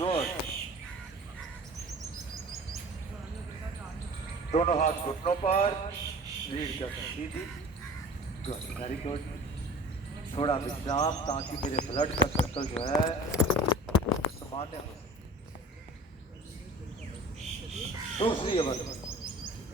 Good. दोनों हाथ घुटनों पर, रीढ़ गर्दन सीधी। Good, very good. थोड़ा विश्राम ताकि मेरे ब्लड का सर्कल जो है सामान्य हो। दूसरी अवस्था,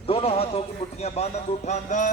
दोनों हाथों की मुट्ठियां बांध, अंगूठा अंदर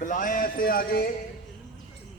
मिलाएं ऐसे आगे,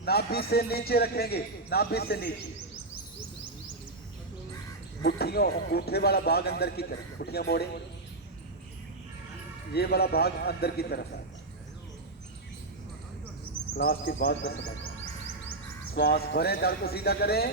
नाभि से नीचे रखेंगे, नाभि से नीचे, मुट्ठियों अंगूठे वाला भाग अंदर की तरफ, मुट्ठियां मोड़े, ये वाला भाग अंदर की तरफ है। क्लास के बाद में समझ। श्वास भरें, दर को सीधा करें,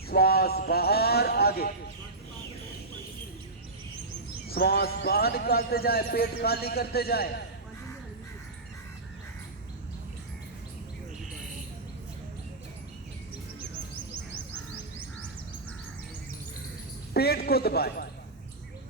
श्वास बाहर आगे, श्वास बाहर निकालते जाएं, पेट खाली करते जाएं। पेट को दबाएं,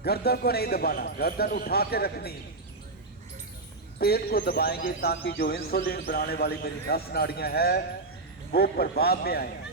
गर्दन को नहीं दबाना, गर्दन उठा के रखनी। पेट को दबाएंगे ताकि जो इंसुलिन बनाने वाली मेरी नस नाड़ियां है वो प्रभाव में आए।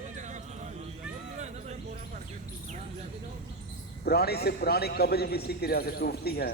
पुरानी से पुरानी कब्ज भी इसी क्रिया से टूटती है।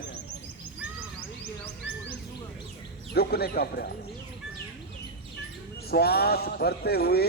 रुकने का प्रयास, श्वास भरते हुए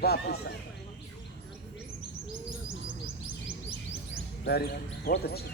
वापस आए। वेरी, बहुत अच्छी।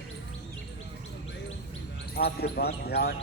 आंखें बंद, ध्यान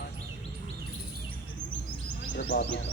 प्रभावित।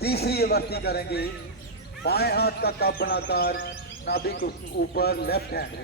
तीसरी वर्ती करेंगे, बाएं हाथ का कप बनाकर नाभि के ऊपर, लेफ्ट हैंड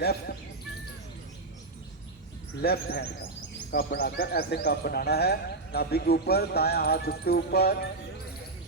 का कप बनाकर ऐसे कप बनाना है, नाभि के ऊपर, दायां हाथ उसके ऊपर।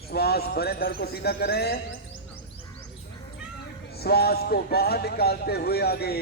श्वास भरें, दर को सीधा करें, श्वास को बाहर निकालते हुए आगे,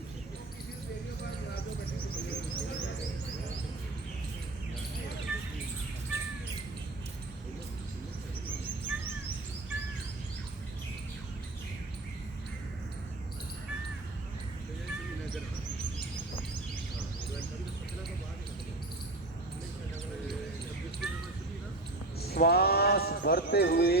श्वास भरते हुए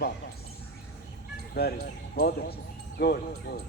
वापस। वेरी, बहुत अच्छा, गुड गुड,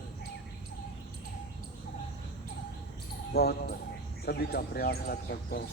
बहुत बढ़िया। सभी का प्रयास लगभग बहुत।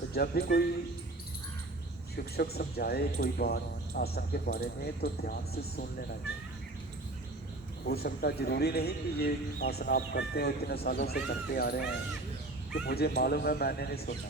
तो जब भी कोई शिक्षक समझाए कोई बात आसन के बारे में तो ध्यान से सुन लेना चाहिए। हो सकता जरूरी नहीं कि ये आसन आप करते हो, इतने सालों से करते आ रहे हैं कि मुझे मालूम है, मैंने नहीं सुना।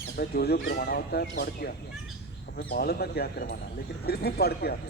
हमें जो करवाना होता है पढ़ के आता, हमें मालूम है क्या करवाना, लेकिन फिर भी पढ़ के आता।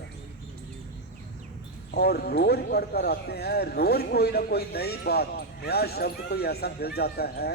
और रोज पढ़कर आते हैं, रोज कोई ना कोई नई बात, नया शब्द कोई ऐसा मिल जाता है।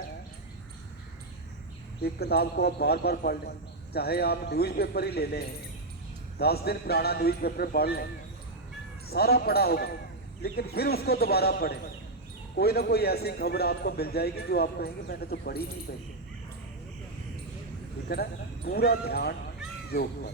एक किताब को आप बार बार पढ़ लें, चाहे आप न्यूज़पेपर ही ले लें, 10 दिन पुराना न्यूज़पेपर पढ़ लें, सारा पढ़ा होगा, लेकिन फिर उसको दोबारा पढ़ें, कोई ना कोई ऐसी खबर आपको मिल जाएगी जो आप कहेंगे मैंने तो पढ़ी नहीं पहले। ठीक है ना? पूरा ध्यान योग पर,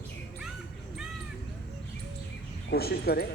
कोशिश करें।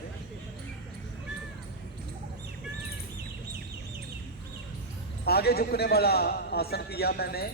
आगे झुकने वाला आसन किया मैंने,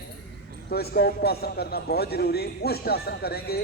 तो इसका उपआसन करना बहुत जरूरी। उष्ट आसन करेंगे,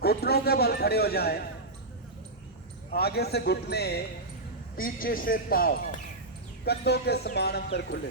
घुटनों के बल खड़े हो जाएं, आगे से घुटने, पीछे से पांव, कंधों के समान अंतर खुले।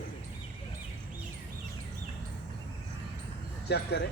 चेक करें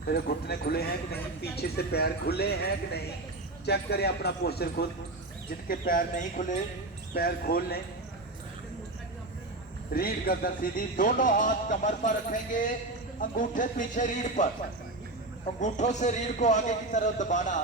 मेरे घुटने खुले हैं कि नहीं, पीछे से पैर खुले हैं कि नहीं। चेक करें अपना पोस्चर खुद। जिनके पैर नहीं खुले पैर खोल लें। रीढ़ गर्दन सीधी, दोनों हाथ कमर पर रखेंगे, अंगूठे पीछे रीढ़ पर, अंगूठों से रीढ़ को आगे की तरफ दबाना।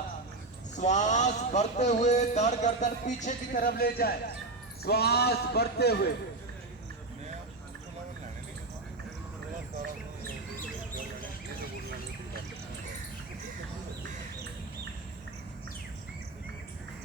श्वास भरते हुए धड़ गर्दन पीछे की तरफ ले जाएं, श्वास भरते हुए।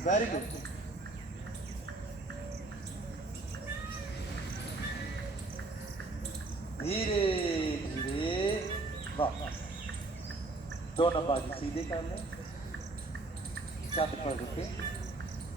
Very good. धीरे धीरे वापस, दोनों बाजू सीधे कर लें, चंद पर रुके,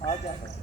आ जाए।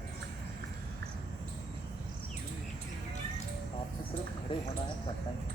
आप तो सिर्फ ही होना है, करना ही है,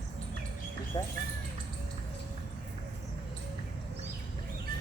ठीक है।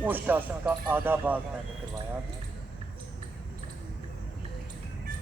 उस आसन का आधा भाग मैंने करवाया,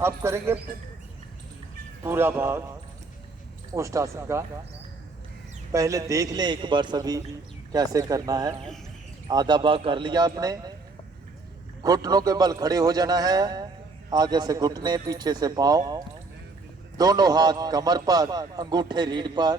अब करेंगे पूरा भाग उस आसन का। पहले देख लें एक बार सभी कैसे करना है। आधा भाग कर लिया आपने, घुटनों के बल खड़े हो जाना है, आगे से घुटने पीछे से पांव, दोनों हाथ कमर पर, अंगूठे रीढ़ पर।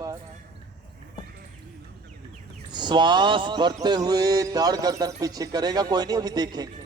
श्वास भरते हुए धड़ गर्दन पीछे करेगा, कोई नहीं, अभी देखेंगे।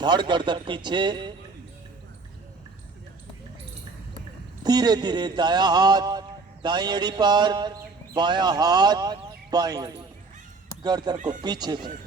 धड़ गर्दन पीछे, धीरे धीरे दायां हाथ दाईं एड़ी पर, बायां हाथ बाईं एड़ी, गर्दन को पीछे कर।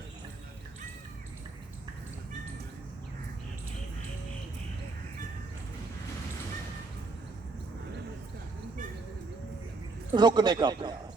रुकने का प्रयास,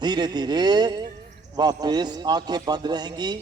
धीरे धीरे वापस, आंखें बंद रहेंगी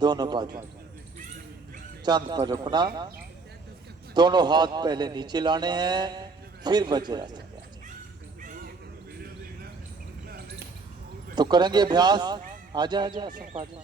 दोनों बाजू, चंद पर रुकना। दोनों हाथ पहले नीचे लाने हैं, फिर वज्रासन। तो करेंगे अभ्यास। आजा आजा आजा,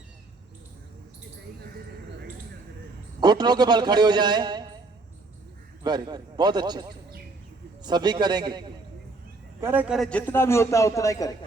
घुटनों के बल खड़े हो जाएं। वेरी गुड, बहुत अच्छे, सभी करेंगे। करे करे, जितना भी होता है उतना ही करें।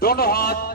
दोनों हाथ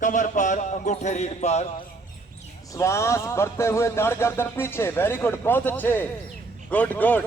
कमर पर, अंगूठे रीढ़ पर, श्वास भरते हुए धड़ गर्दन पीछे। वेरी गुड, बहुत अच्छे, गुड गुड।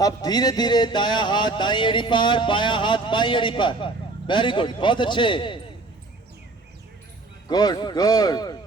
अब धीरे धीरे दायां हाथ दाईं एड़ी पर, बायां हाथ बाईं एड़ी पर। वेरी गुड, बहुत अच्छे, गुड गुड।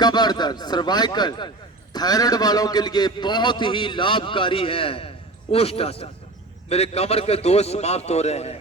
कमर दर्द, सर्वाइकल, थायराइड वालों के लिए बहुत ही लाभकारी है उष्टासन। मेरे कमर के दोष समाप्त हो रहे हैं,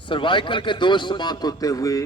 सर्वाइकल के दोष समाप्त होते हुए,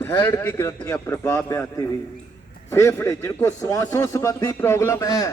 थायराइड की ग्रंथियां प्रभाव में आती हुई, फेफड़े, जिनको श्वासों संबंधी प्रॉब्लम है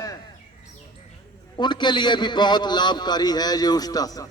उनके लिए भी बहुत लाभकारी है ये उष्टासन।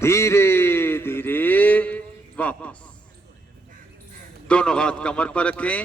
धीरे धीरे वापस, दोनों हाथ कमर पर रखें,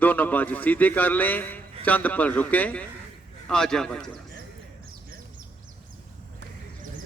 दोनों बाजू सीधे कर लें, चंद पर रुकें, आजा बचा।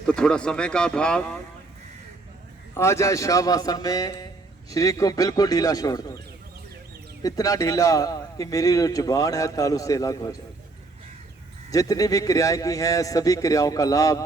तो थोड़ा समय का अभाव, आ जाए शवासन में, शरीर को बिल्कुल ढीला छोड़ दो, इतना ढीला कि मेरी जो जुबान है तालू से अलग हो जाए। जितनी भी क्रियाएं की हैं सभी क्रियाओं का लाभ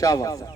शवासन।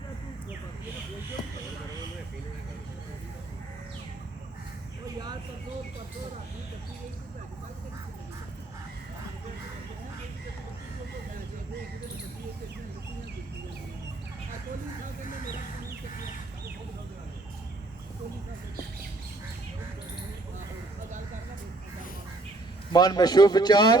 मन में शुभ विचार,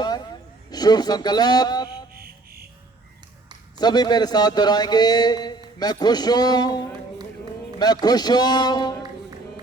शुभ संकल्प, सभी मेरे साथ दोहराएंगे। मैं खुश हूं, मैं खुश हूं,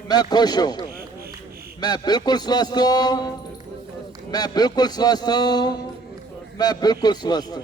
मैं खुश हूं, मैं बिल्कुल स्वस्थ हूं, मैं बिल्कुल स्वस्थ हूं, मैं बिल्कुल स्वस्थ हूं।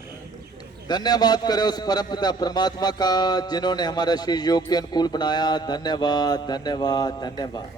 धन्यवाद करें उस परमपिता परमात्मा का जिन्होंने हमारा शरीर योग के अनुकूल बनाया। धन्यवाद धन्यवाद धन्यवाद।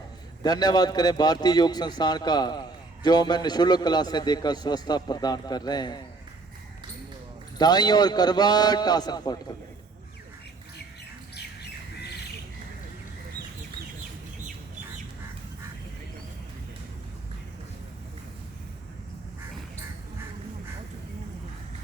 धन्यवाद करें भारतीय योग संस्थान का जो हमें निःशुल्क क्लासें देकर स्वस्थता प्रदान कर रहे हैं। दाईं और करवट, आसन पलट कर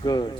गुड।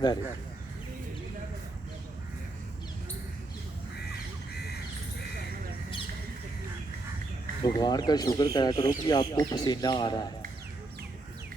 Very good. भगवान का शुक्र करा करो कि आपको पसीना आ रहा है।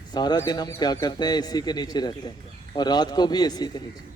सारा दिन हम क्या करते हैं, एसी के नीचे रहते हैं और रात को भी एसी के नीचे,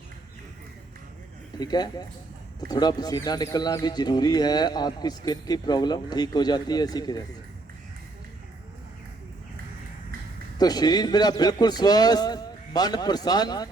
ठीक है। तो थोड़ा पसीना निकलना भी जरूरी है, आपकी स्किन की प्रॉब्लम ठीक हो जाती है एसी के वजह से। तो शरीर मेरा बिल्कुल स्वस्थ, मन प्रसन्न।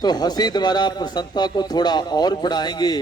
तो हंसी द्वारा प्रसन्नता को थोड़ा और बढ़ाएंगे।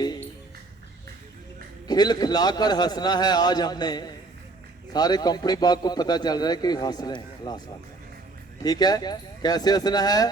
खिल खिलाकर हंसना है। आज हमने सारे कंपनी बाग को पता चल रहा है कि हंस रहे हैं क्लास वाले, ठीक है। कैसे हंसना है?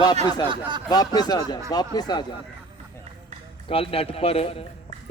वापिस आ जाए, वापिस आ जाए, वापिस आ जाए। कल नेट पर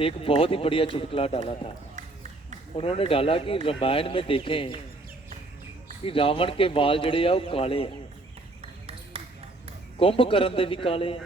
एक बहुत ही बढ़िया चुटकुला डाला था। उन्होंने डाला कि रामायण में देखें कि रावण के बाल जड़े आ काले है, कुंभकर्ण दे भी काले है,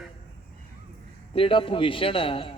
जेड़ा भविष्ण है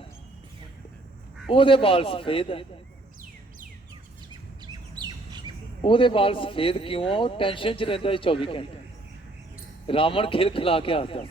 ओदे बाल सफेद है। ओदे बाल सफेद क्यों है? वो टेंशन च रहता है 24 घंटे। रावण खिल खिला के हसदा,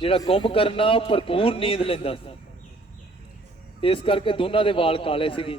जेड़ा कुंभकर्ण भरपूर नींद लेंदा सी। इस करके दोनों दे वाल काले सीगे,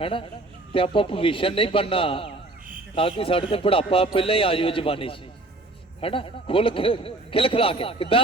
है ना। ते आपां भविष्ण नहीं बनना ताकि साडे ते बुढ़ापा पहले ही आ जाए जवानी च, है ना। फुल खिल खिला के किदा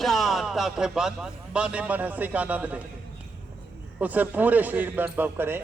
शांत आंखें बंद, मन ही मन हंसी का आनंद ले, उसे पूरे शरीर में अनुभव करें।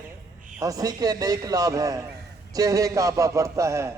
हंसी के नेक लाभ हैं, चेहरे का आभा बढ़ता है,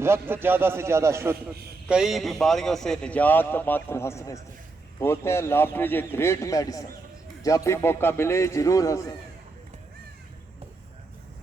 रक्त ज्यादा से ज्यादा शुद्ध, कई बीमारियों से निजात मात्र हंसने से। बोलते हैं laughter is a great medicine. जब भी मौका मिले जरूर हंसे।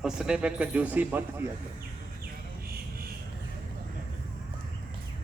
हंसने में कंजूसी मत किया करें।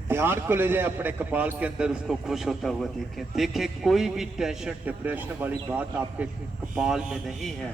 ध्यान को ले जाए अपने कपाल के अंदर, उसको खुश होता हुआ देखें। देखें कोई भी टेंशन डिप्रेशन वाली बात आपके कपाल में नहीं है,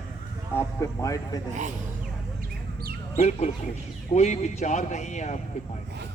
आपके माइंड में नहीं है। बिल्कुल खुश, कोई विचार नहीं है आपके माइंड में।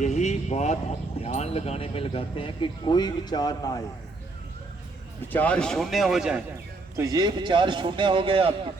यही बात हम ध्यान लगाने में लगाते हैं कि कोई विचार ना आए, विचार शून्य हो जाए। तो ये विचार शून्य हो गए आपके।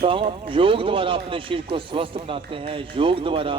तो हम योग द्वारा अपने शरीर को स्वस्थ बनाते हैं, योग द्वारा,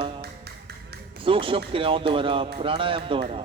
सूक्ष्म क्रियाओं द्वारा, प्राणायाम द्वारा।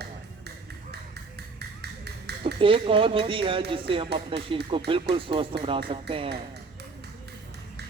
तो एक और विधि है जिससे हम अपने शरीर को बिल्कुल स्वस्थ बना सकते हैं,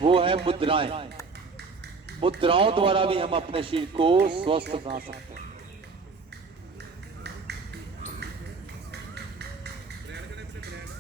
वो है मुद्राएं। मुद्राओं द्वारा भी हम अपने शरीर को स्वस्थ बना सकते हैं।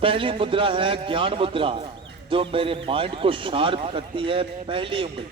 पहली मुद्रा है ज्ञान मुद्रा, जो मेरे माइंड को शार्प करती है। पहली उंगली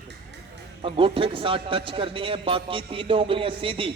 अंगूठे के साथ टच करनी है, बाकी तीनों उंगलियां सीधी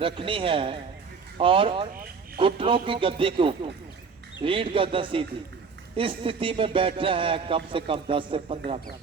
रखनी है और घुटनों की गद्दी के ऊपर, रीढ़ गर्दन सीधी। इस स्थिति में बैठना है कम से कम 10 से 15 मिनट।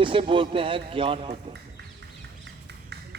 इसे बोलते हैं ज्ञान मुद्रा।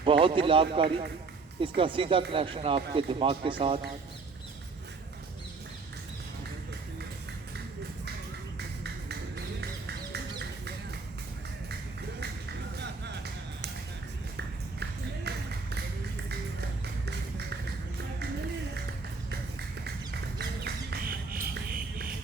बहुत ही लाभकारी, इसका सीधा कनेक्शन आपके दिमाग के साथ।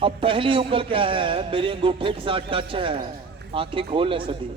अब पहली उंगल क्या है, मेरे अंगूठे के साथ टच है, आंखें खोल ले सभी।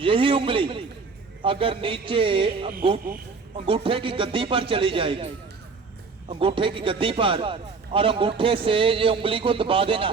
यही उंगली अगर नीचे अंगूठे की गद्दी पर चली जाएगी, अंगूठे की गद्दी पर, और अंगूठे से ये उंगली को दबा देना,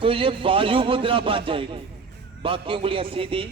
तो ये वायु मुद्रा बन जाएगी। बाकी उंगलियां सीधी,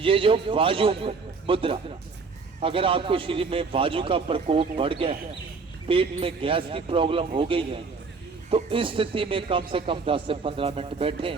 ये जो वायु मुद्रा। अगर आपके शरीर में वायु का प्रकोप बढ़ गया है, पेट में गैस की प्रॉब्लम हो गई है, तो इस स्थिति में कम से कम 10 से 15 मिनट बैठे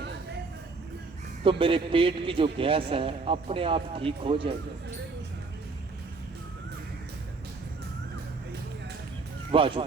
तो मेरे पेट की जो गैस है अपने आप ठीक हो जाएगी। वायु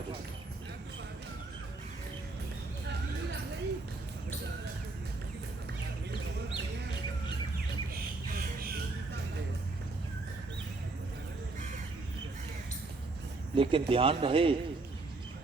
लेकिन ध्यान रहे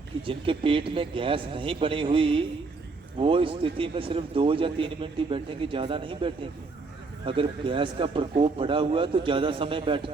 कि जिनके पेट में गैस नहीं बनी हुई वो इस स्थिति में सिर्फ 2 या 3 मिनट ही बैठेंगे, ज्यादा नहीं बैठेंगे। अगर गैस का प्रकोप बढ़ा हुआ है तो ज्यादा समय बैठे।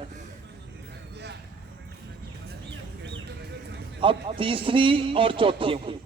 अब तीसरी और चौथी उंगली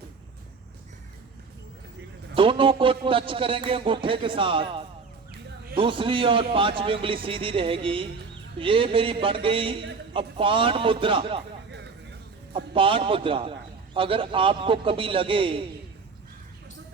दोनों को टच करेंगे अंगूठे के साथ। दूसरी और पांचवी उंगली सीधी रहेगी। ये मेरी बन गई अपान मुद्रा। अपान मुद्रा। अगर आपको कभी लगे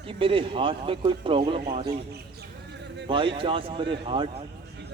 कि मेरे हार्ट में कोई प्रॉब्लम आ रही है, बाई चांस मेरे हार्ट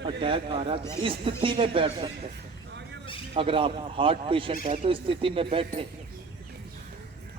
अटैक आ रहा है, तो इस स्थिति में बैठ सकते हैं। अगर आप हार्ट पेशेंट है तो इस स्थिति में बैठे,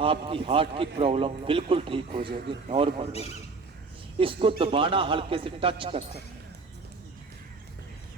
आपकी हार्ट की प्रॉब्लम बिल्कुल ठीक हो जाएगी, नॉर्मल होगी। इसको दबाना, हल्के से टच करना।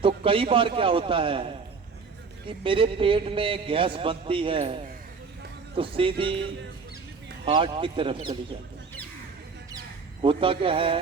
तो कई बार क्या होता है कि मेरे पेट में गैस बनती है तो सीधी हार्ट की तरफ चली जाती है। होता क्या है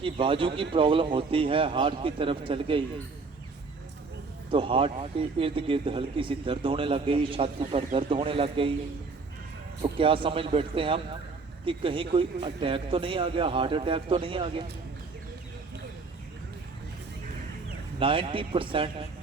कि बाजू की प्रॉब्लम होती है, हार्ट की तरफ चल गई तो हार्ट के इर्द गिर्द हल्की सी दर्द होने लग गई, छाती पर दर्द होने लग गई। तो क्या समझ बैठते हैं हम कि कहीं कोई अटैक तो नहीं आ गया, हार्ट अटैक तो नहीं आ गया। 90%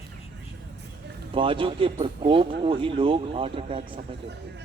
बाजू के प्रकोप को ही लोग हार्ट अटैक समझ लेते हैं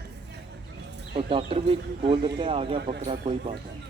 और डॉक्टर भी बोल देते हैं आ गया बकरा, कोई बात नहीं।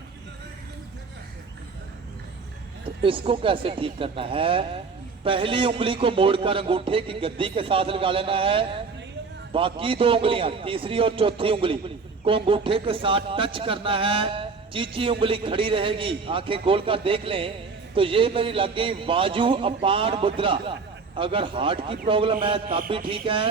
तो इसको कैसे ठीक करना है? पहली उंगली को मोड़कर अंगूठे की गद्दी के साथ लगा लेना है। बाकी 2 उंगलियां, तीसरी और चौथी उंगली को अंगूठे के साथ टच करना है। चीची उंगली खड़ी रहेगी। आंखें खोलकर देख लें तो ये मेरी लग गई वायु अपान मुद्रा। अगर हार्ट की प्रॉब्लम है तब भी ठीक है,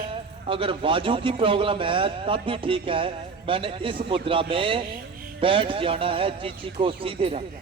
अगर वायु की प्रॉब्लम है तब भी ठीक है। मैंने इस मुद्रा में बैठ जाना है। चीची को सीधे रखना,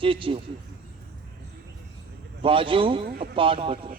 चीची वायु अपान मुद्रा।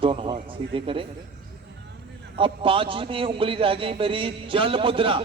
दोनों हाथ सीधे करें। अब 5वीं उंगली रह गई मेरी जल मुद्रा।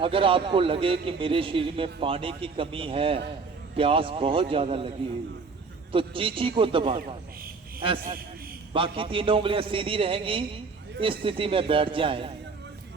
अगर आपको लगे कि मेरे शरीर में पानी की कमी है, प्यास बहुत ज्यादा लगी हुई, तो चीची को दबाना ऐसे। बाकी 3 उंगलियां सीधी रहेंगी। इस स्थिति में बैठ जाएं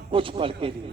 कुछ पल के लिए।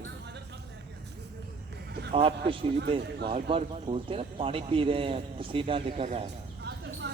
तो आपके शरीर में बार बार बोलते हैं ना, पानी पी रहे हैं, पसीना निकल रहा है,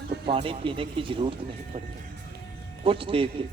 तो पानी पीने की जरूरत नहीं पड़ती। कुछ देर के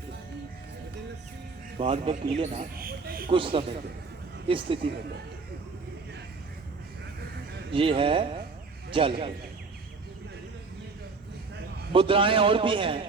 बाद में पी लेना, कुछ समय के इस स्थिति में। ये है जल। मुद्राएं और भी हैं,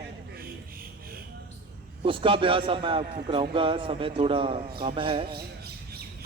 उसका अभ्यास अब मैं आपको कराऊंगा। समय थोड़ा कम है,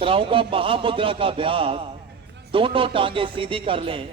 कराऊंगा महामुद्रा का अभ्यास। दोनों टांगे सीधी कर लें।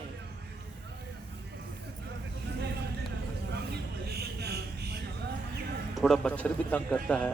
थोड़ा मच्छर भी तंग करता है,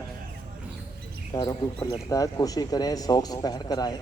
पैरों के ऊपर लगता है। कोशिश करें सॉक्स पहन कर आए।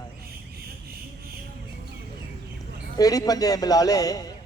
एड़ी पंजे मिला लें।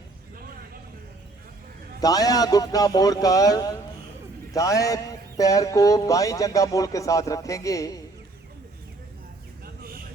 दायां घुटना मोड़कर दाएं पैर को बाईं जंघा मूल के साथ रखेंगे।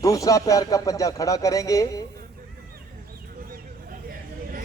दूसरा पैर का पंजा खड़ा करेंगे।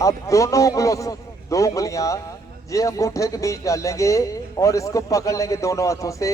अब दोनों उंगलों से 2 उंगलियां ये अंगूठे के बीच डालेंगे और इसको पकड़ लेंगे दोनों हाथों से।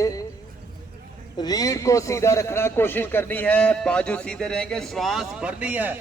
रीढ़ को सीधा रखना कोशिश करनी है, बाजू सीधे रहेंगे। श्वास भरनी है,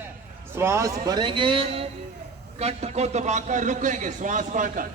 श्वास भरेंगे कंठ को दबाकर रुकेंगे, श्वास भरकर।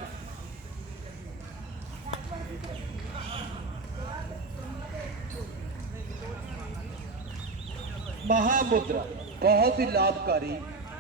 महामुद्रा बहुत ही लाभकारी,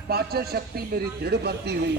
पाचन शक्ति मेरी दृढ़ बनती हुई,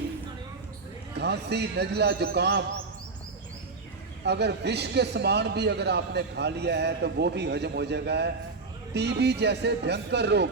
खांसी नजला जुकाम अगर विष के समान भी अगर आपने खा लिया है तो वो भी हजम हो जाएगा। टीबी जैसे भयंकर रोग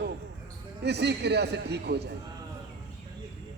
इसी क्रिया से ठीक हो जाएगा।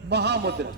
महामुद्रा,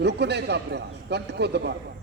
रुकने का प्रयास, कंठ को दबाकर,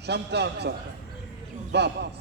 क्षमता अनुसार वापस,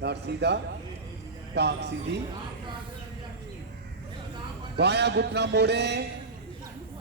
दाढ़ सीधा, टांग सीधी, बायां घुटना मोड़े,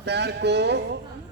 पैर को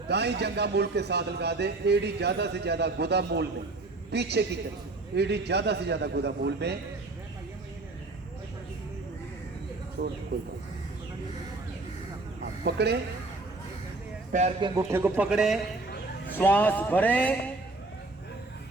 दाई जंगा मूल के साथ लगा दे, एड़ी ज्यादा से ज्यादा गुदा मूल में, पीछे की तरफ एड़ी ज्यादा से ज्यादा गुदा मूल में, पकड़े, पैर के अंगूठे को पकड़े, श्वास भरें,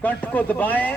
कंठ को दबाएं,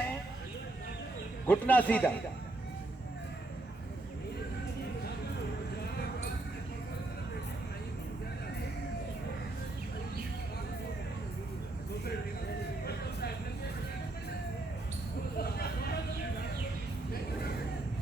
घुटना सीधा,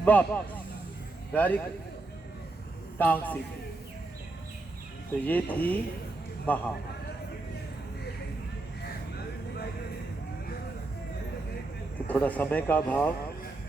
वापस, वेरी गुड, टांग सीधी। तो ये थी महा। तो थोड़ा समय का अभाव,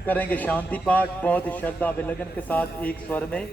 करेंगे शांति पाठ बहुत ही श्रद्धा विलगन के साथ एक स्वर में।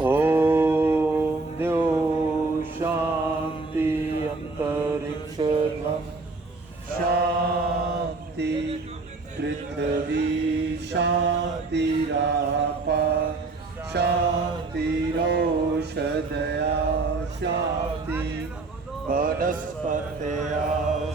ओम द्यो शांति अंतरिक्ष शांति, पृथ्वी शांतिरापा शांतिरोषधया शांति, वनस्पतया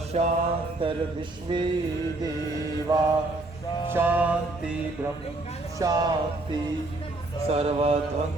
शांतिर्विश्वे देवा शांति, ब्रह्म शांति, सर्वधं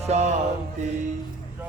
शांति,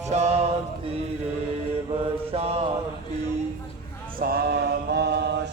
शांतिरेव शांति, सामा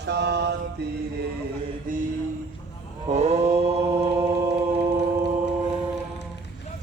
शांतिरेधि। ओम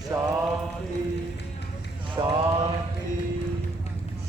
शांति शांति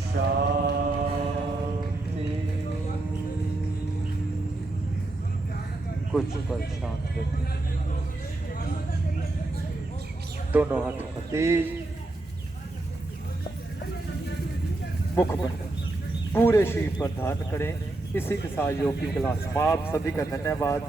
शांति। कुछ पल शांत रहते, दोनों हाथों का तेज, मुख पर पूरे शरीर पर धारण करें। इसी के साथ योग की क्लास समाप्त। सभी का धन्यवाद।